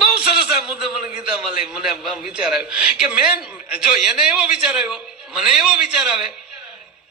બહુ સરસ આ મુદ્દો મને ગીતા મળી. મને વિચાર આવ્યો કે મેં જો એને એવો વિચાર આવ્યો, મને એવો વિચાર આવે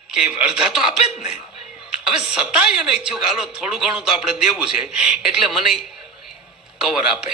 કે અડધા તો આપે જ ને. હવે સતાય એને ઈચ્છું કે હાલો થોડું ઘણું તો આપણે દેવું છે, એટલે મને કવર આપે.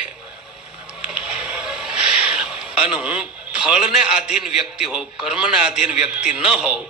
અને હું ફળને આધીન વ્યક્તિ હોઉં, કર્મને આધીન વ્યક્તિ ન હોઉં,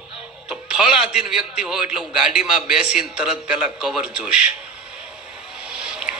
તો ફળ આધીન વ્યક્તિ હોઉં એટલે હું ગાડીમાં બેસીને તરત પેલા કવર જોઈશ.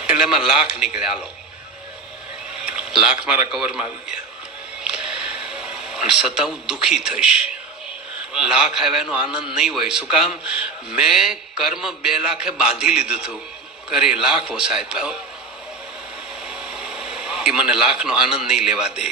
એટલે એમાં લાખ નીકળે. હાલો લાખ મારા કવરમાં આવી ગયા, પણ છતાં હું દુખી થઈશ. લાખ આવ્યા એનો આનંદ નહીં હોય. શું કામ? મેં કર્મ 2 લાખે બાંધી લીધું હતું. કરે લાખ ઓછા આપ્યા, એ મને લાખનો આનંદ નહીં લેવા દે.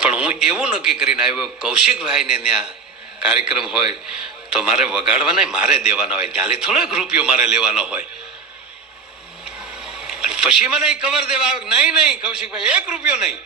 પણ હું એવું નક્કી કરીને આવ્યો, કૌશિકભાઈ ને ત્યાં કાર્યક્રમ હોય તો મારે વગાડવાના, મારે દેવાના હોય, ત્યાંથી થોડો 1 રૂપિયો મારે લેવાનો હોય. પછી મને કવર દેવા આવે, નહીં કૌશિકભાઈ 1 રૂપિયો નહીં.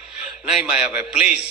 નહીં માયાભાઈ પ્લીઝ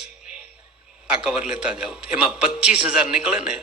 આ કવર લેતા જાઓ. એમાં 25,000 નીકળે ને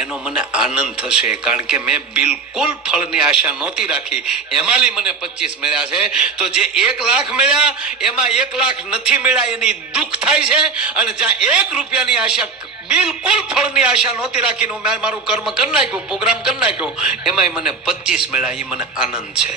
એનો મને આનંદ થશે, કારણ કે મેં બિલકુલ ફળની આશા નહોતી રાખી. એમાંથી મને 25 મળ્યા છે. તો જે 1 લાખ મળ્યા એમાં 1 લાખ નથી મળ્યા એની દુઃખ થાય છે. અને જ્યાં 1 રૂપિયાની આશા, બિલકુલ ફળની આશા નહોતી રાખીને મેં મારું કર્મ કરી નાખ્યું, પ્રોગ્રામ કરી નાખ્યો, એમાં મને 25 મળ્યા, એ મને આનંદ છે.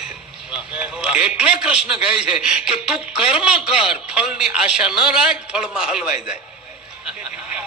એટલે કૃષ્ણ કહે છે કે તું કર્મ કર, ફળની આશા ન રાખ, ફળમાં હલવાઈ જાય.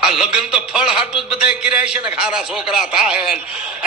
આ લગ્ન તો ફળ હાટું જ બધા કર્યા છે ને, ખારા છોકરા થાય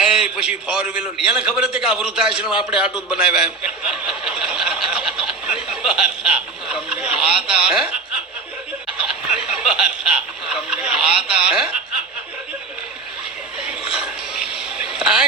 એ પછી 4 વ્હીલર. એને ખબર હતી કે આ વૃદ્ધાશ્રમ આપણે હાટું જ બનાવ્યા એમ.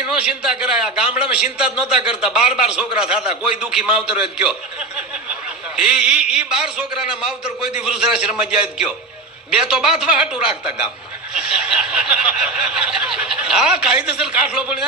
નો ચિંતા કરાય. ગામડામાં ચિંતા જ નહોતા કરતા. 12 છોકરા થતા. કોઈ દુખી માવતર હોય કયો, એ 12 છોકરાના માવતર કોઈ દી વૃદ્ધાશ્રમમાં જાય કયો. 2 તો બાથવા હાટું રાખતા ગામ. હા કાયદેસર કાઠલો પડી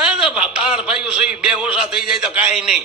12 ભાઈઓ સહી 2 ઓછા થઈ જાય તો કાંઈ નહીં.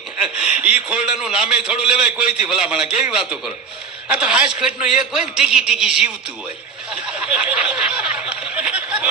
ઈ ખોરડાનું નામે થોડું લેવાય કોઈથી. ભલામણા કેવી વાતો કરો. આ તો હાશ ખેટનો એક હોય ને, ટીકી ટીકી જીવતું હોય.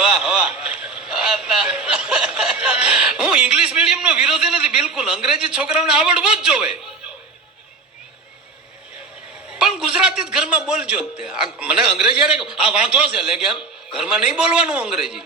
વાહ વાહ. હું ઇંગ્લિશ મીડિયમ નો વિરોધી નથી બિલકુલ. અંગ્રેજી છોકરાઓને આવડવું જ જોવે, પણ ગુજરાતી જ ઘરમાં બોલજો. મને અંગ્રેજી આ વાંધો છે એટલે કેમ ઘરમાં નહીં બોલવાનું અંગ્રેજી,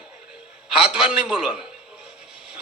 7 વાર નહીં બોલવાનું.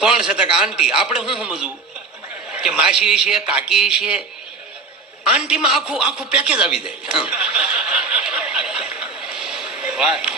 કોણ છે તક આંટી. આપણે શું સમજવું કે માસી છે, કાકી છે. આંટીમાં આખું પેકેજ આવી જાય.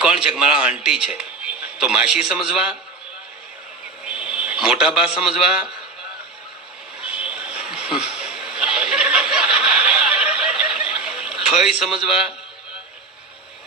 કોણ છે મારા આંટી છે, તો માસી સમજવા, મોટા બા સમજવા, ફઈ સમજવા,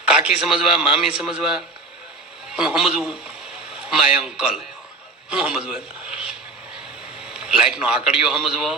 કાકી સમજવા, મામી સમજવા. હું સમજવું માય અંકલ. હું સમજવું લાઈટ નો આકડીઓ સમજવો,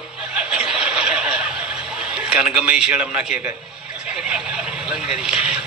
કારણ ગમે એ શેડમ નાખીએ કઈ.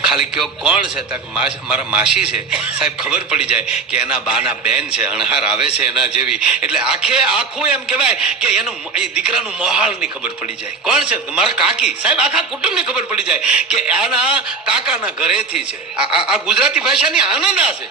ખાલી કયો કોણ છે તક મારા માસી છે સાહેબ, ખબર પડી જાય કે એના બાના બેન છે, અણહાર આવે છે એના જેવી. એટલે આખું એમ કહેવાય કે એનું દીકરાનું મોહાળ ની ખબર પડી જાય. કોણ છે મારા કાકી સાહેબ, આખા કુટુંબ ની ખબર પડી જાય કે એના કાકાના ઘરેથી છે. આ ગુજરાતી ભાષાની આનંદ આ છે.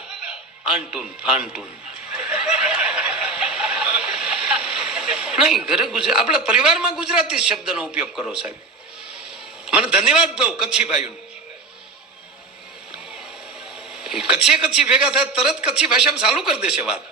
આંટુન ફાંટુન નહીં, ઘરે ગુજરાત, આપણા પરિવારમાં ગુજરાતી શબ્દનો ઉપયોગ કરો સાહેબ. મને ધન્યવાદ દઉં કચ્છી ભાઈઓ. કચ્છી ભેગા થાય તરત કચ્છી ભાષામાં ચાલુ કરી દેશે વાત.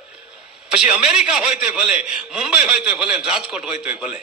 પછી અમેરિકા હોય તો ભલે, મુંબઈ હોય તો ભલે, રાજકોટ હોય તો ભલે,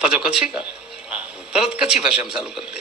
પાછો કચ્છી કા તરત કચ્છી ભાષામાં ચાલુ કરી દે.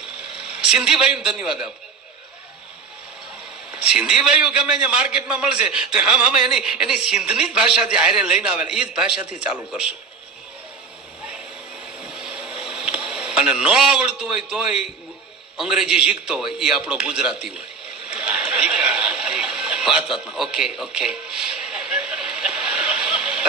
સિંધી ભાઈઓને ધન્યવાદ આપો. સિંધી ભાઈઓ ગમે અહીંયા માર્કેટમાં મળશે તો હમ એની સિંધની જ ભાષા જે હારે લઈને આવે એ જ ભાષાથી ચાલુ કરશો. અને ન આવડતું હોય તોય અંગ્રેજી શીખતો હોય એ આપણો ગુજરાતી હોય. વાતમાં ઓકે.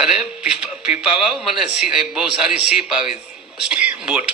અરે પીપાવાવ મને એક બહુ સારી સીપ આવી બોટ,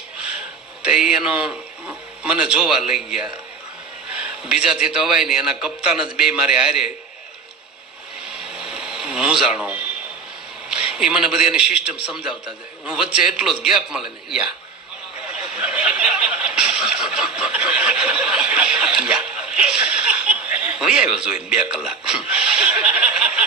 તો એનો મને જોવા લઈ ગયા. બીજાથી તો અવાય નહીં. એના કપ્તાન જ 2 મારે હારે મૂંઝાણો. એ મને બધી એની સિસ્ટમ સમજાવતા જાય. હું વચ્ચે એટલો જ ગેપ મળે ને યા આવ્યો જોઈને 2 કલાક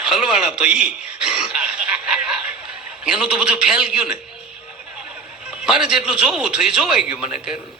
હલવાણા. તો એનું તો બધું ફેલ ગયું ને. મારે જેટલું જોવું હતું એ જોવાઈ ગયું. મને કહ્યું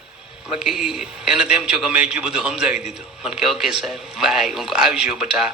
બાકી એને તેમ છો કે અમે એટલું બધું સમજાવી દીધું. મને કે ઓકે સાહેબ બાય, હું આવજો બટા.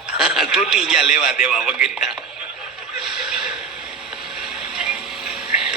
તૂટી ગયા લેવા દેવા વગેરે.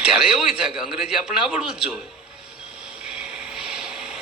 ત્યારે એવું થાય કે અંગ્રેજી આપણને આવડવું જ જોઈએ.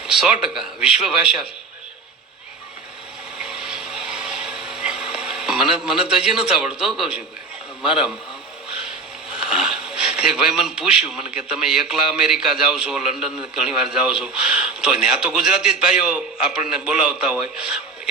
100% વિશ્વ ભાષા. મને તો હજી નથી આવડતો કહું છું. મારા એક ભાઈ મને પૂછ્યું, મને કે તમે એકલા અમેરિકા જાઓ છો, લંડન ઘણી વાર જાઓ છો, તો ત્યાં તો ગુજરાતી જ ભાઈઓ આપણને બોલાવતા હોય,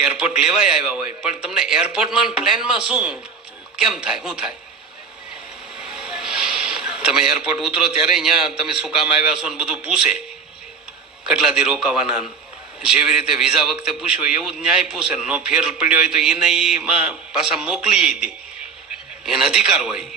એરપોર્ટ લેવાય આવ્યા હોય, પણ તમને એરપોર્ટમાં પ્લેનમાં શું કેમ થાય, શું થાય? તમે એરપોર્ટ ઉતરો ત્યારે અહીંયા તમે શું કામ આવ્યા છો ને બધું પૂછે, કેટલા દી રોકાવાના. જેવી રીતે વિઝા વખતે પૂછ્યું એવું જ ન્યાય પૂછે. નો ફેર પડ્યો હોય તો એને એમાં પાછા મોકલી દે, એને અધિકાર હોય.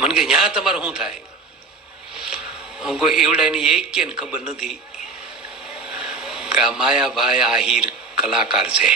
મને કે ત્યાં તમારે શું થાય? હું કોઈ એવડાની એક કે ખબર નથી કે આ માયાભાઈ આહિર કલાકાર છે,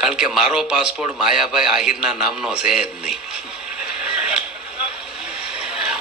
કારણ કે મારો પાસપોર્ટ માયાભાઈ આહિરના નામનો છે જ નહીં.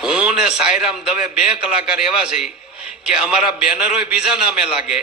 હું ને સાયરામ દવે 2 કલાકાર એવા છે કે અમારા બેનરો બીજા નામે લાગે,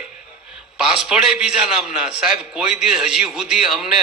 પાસપોર્ટ બીજા નામના. સાહેબ કોઈ દિવસ હજી સુધી અમને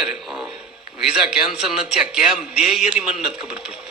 વિઝા કેન્સલ નથી થયા. કેમ દે એની મને નથી ખબર પડતી.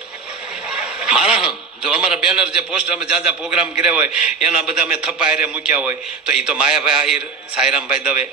મારા જો અમારા બેનર જે પોસ્ટર અમે જ્યાં પ્રોગ્રામ કર્યા હોય એના બધા અમે થપ્પા હારે મૂક્યા હોય તો એ તો માયાભાઈ આહિર, સાયરામભાઈ દવે,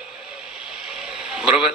બરોબર.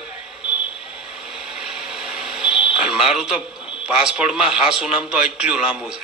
અને મારું તો પાસપોર્ટમાં હાસુ નામ તો એટલું લાંબુ છે,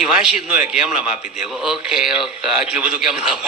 એ વાંચી જ ન હોય કે એમણામ આપી દે. ઓકે ઓકે આટલું બધું કેમ નામ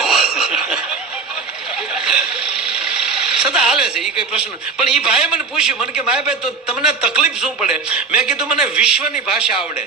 છતાં હાલે છે, એ કઈ પ્રશ્ન. પણ એ ભાઈએ મને પૂછ્યું, મને કે માયાભાઈ તો તમને તકલીફ શું પડે? મેં કીધું મને વિશ્વની ભાષા આવડે.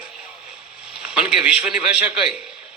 મને કે વિશ્વની ભાષા કઈ?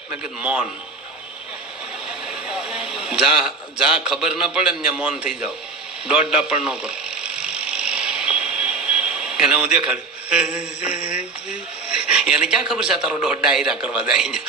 મેં કીધું મૌન. જ્યાં ખબર ના પડે ને ત્યાં મૌન થઈ જાઓ, દોડડા પણ ન કરો. એને હું દેખાડ્યું, એને ક્યાં ખબર છે તારો દોઢ ડાયરા કરવા જાય.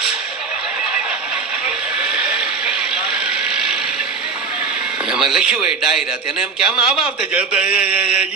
એમાં લખ્યું હોય ડાયરા, એને એમ કે આમાં આવા આવતા જાય,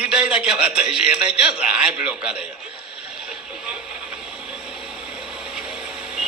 એ ડાયરા કેવા થાય છે? એને ક્યાં હાંભળો કરે,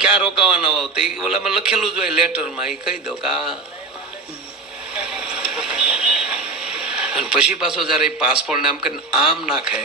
ક્યાં રોકાવાના હોવ તો ઓલામાં લખેલું જ હોય લેટરમાં, એ કહી દો કે આ. અને પછી પાછો જયારે પાસપોર્ટ ને આમ કરીને આમ નાખે,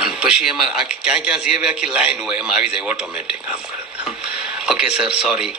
અને પછી એમાં ક્યાં ક્યાં જે આખી લાઈન હોય એમાં આવી જાય ઓટોમેટિક. આમ કરે ઓકે સર સોરી.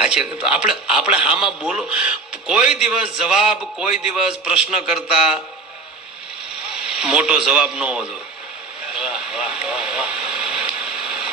આ છે તો આપણે હામાં બોલો. કોઈ દિવસ જવાબ, કોઈ દિવસ પ્રશ્ન કરતા મોટો જવાબ ન હોવો જોઈએ.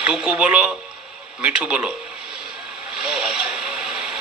ટૂંકું બોલો, મીઠું બોલો,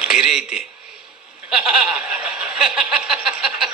ઘેરે તે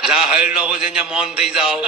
જ્યાં હળ ન હોય ત્યાં મૌન થઈ જાઓ.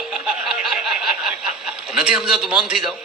નથી સમજાતું? મૌન થઈ જાઓ.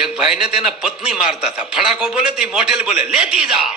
એક ભાઈ ને તેના પત્ની મારતા હતા, ફડાકો બોલે તો મોટેલ બોલે લેતી જા.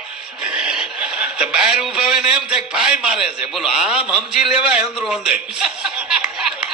તો બહાર ઉભા હોય ને એમ થાય ભાઈ મારે છે. બોલો આમ સમજી લેવાય અંદરો અંદર.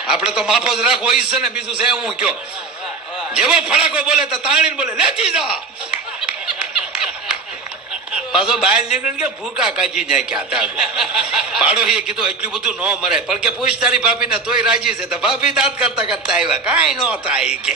આપડે તો માફો જ રાખવો ઈ છે ને, બીજું છે હું કયો. જેવો ફડાકો બોલે તો તાણીને બોલે લેતી જા. પાછો બહાર નીકળી કે ભૂકા કાઢી જાય ક્યાં પાડોશીએ કીધું એટલું બધું ન મરાય, પણ કે પૂછ તારી ભાભી ને તોય રાજી છે. તો ભાભી દાંત કરતા કરતા આવ્યા, કાંઈ ન થાય કે.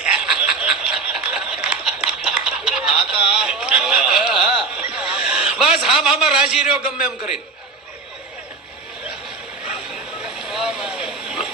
બસ આમાં રાજી રહ્યો ગમે એમ કરીને.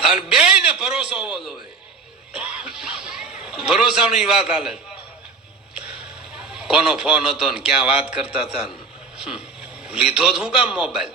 અને બેયને ભરોસો હોવો જોઈએ. ભરોસાની વાત હાલે. કોનો ફોન હતો ને ક્યાં વાત કરતા હતા, લીધો જ હું કામ મોબાઈલ?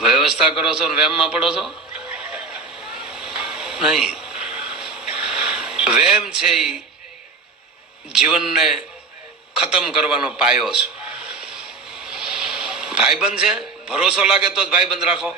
વ્યવસ્થા કરો છો ને વેમમાં પડો છો નહીં. વેમ છે એ જીવનને ખતમ કરવાનો પાયો છે. ભાઈબંધ છે, ભરોસો લાગે તો જ ભાઈબંધ રાખો.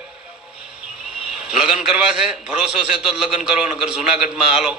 લગ્ન કરવા છે, ભરોસો છે તો જ લગ્ન કરો, નકર જુનાગઢમાં હાલો.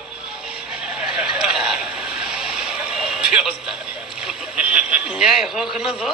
ન્યાય હોક ન થો.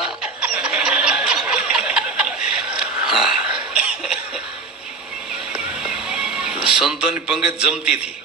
સંતોની પંગત જમતી હતી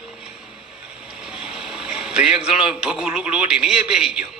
તો એક જણો ભગવું લુગડું ઓઢીને એ બેસી ગયો.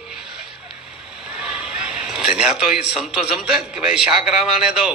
ત્યાં તો એ સંતો જમતા કે ભાઈ શાક રામાને દો,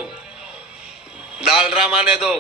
દાળ રામાને દો.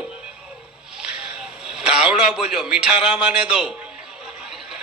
તાવડા બોલ્યો મીઠા રામાને દો.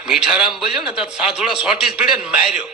મીઠારામ બોલ્યો ને તો સાધુડા સોટી જ પીડે ને માર્યો.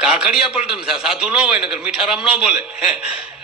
કાકડિયા પલટન સાધુ ન હોય નકર મીઠારામ ન બોલે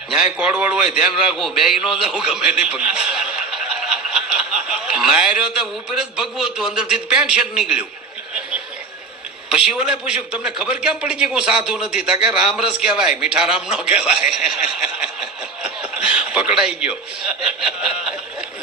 ન્યાય કોડવડ હોય ધ્યાન રાખવું બે ન જવું ગમે નહીં પણ માર્યો તો ઉપર જ ભગવું હતું અંદરથી પેન્ટ શર્ટ નીકળ્યું પછી ઓલે પૂછ્યું તમને ખબર કેમ પડી ગઈ હું સાધુ નથી તા કે રામરસ કહેવાય મીઠારામ ન કહેવાય પકડાઈ ગયો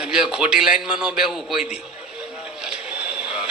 એટલે ખોટી લાઈનમાં ન બેહવું કોઈ દી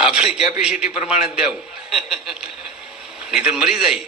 આપણી કેપેસિટી પ્રમાણે જ બેહવું નહીં તો મરી જાય.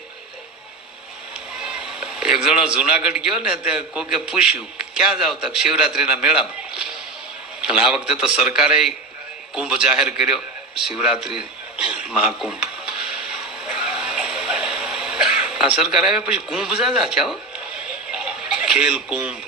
એક જણો જુનાગઢ ગયો ને તે કોકે પૂછ્યું ક્યાં જાવ તક શિવરાત્રીના મેળામાં અને આ વખતે તો સરકારે કુંભ જાહેર કર્યો શિવરાત્રી મહાકુંભ. આ સરકાર આવ્યા પછી કુંભ જાજા છે ખેલ કુંભ.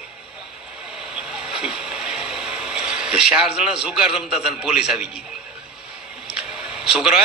4 જણા સુગાર રમતા હતા પોલીસ આવી ગઈ. છોકરો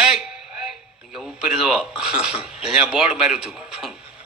ઉપર જો અહીંયા બોર્ડ માર્યું હતું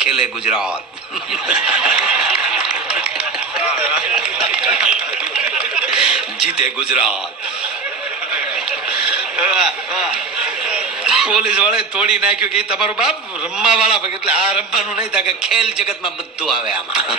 ખેલે ગુજરાત. જીતે ગુજરાત. પોલીસ વાળા તોડી નાખ્યું કે તમારો બાપ રમવા વાળા એટલે આ રમવાનું નહીં થાય કે ખેલ જગતમાં બધું આવે આમાં.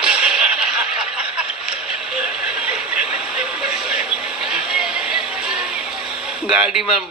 ગાડીમાં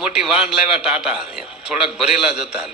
મોટી વાન લાવ્યા ટાટા થોડાક ભરેલા જ હતા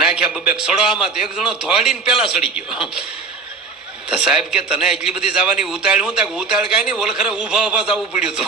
નાખ્યા બબે સડવામાં તો એક જણો થોડીને પેલા સડી ગયો. તો સાહેબ કે તને એટલી બધી જવાની ઉતાળ હું તા ઉતાળ કઈ નહીં ઓળખરે ઉભા ઉભા જવું પડ્યું તો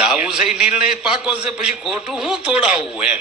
જાવું છે નિર્ણય પાકો છે પછી ખોટું હું તોડાવું એમ.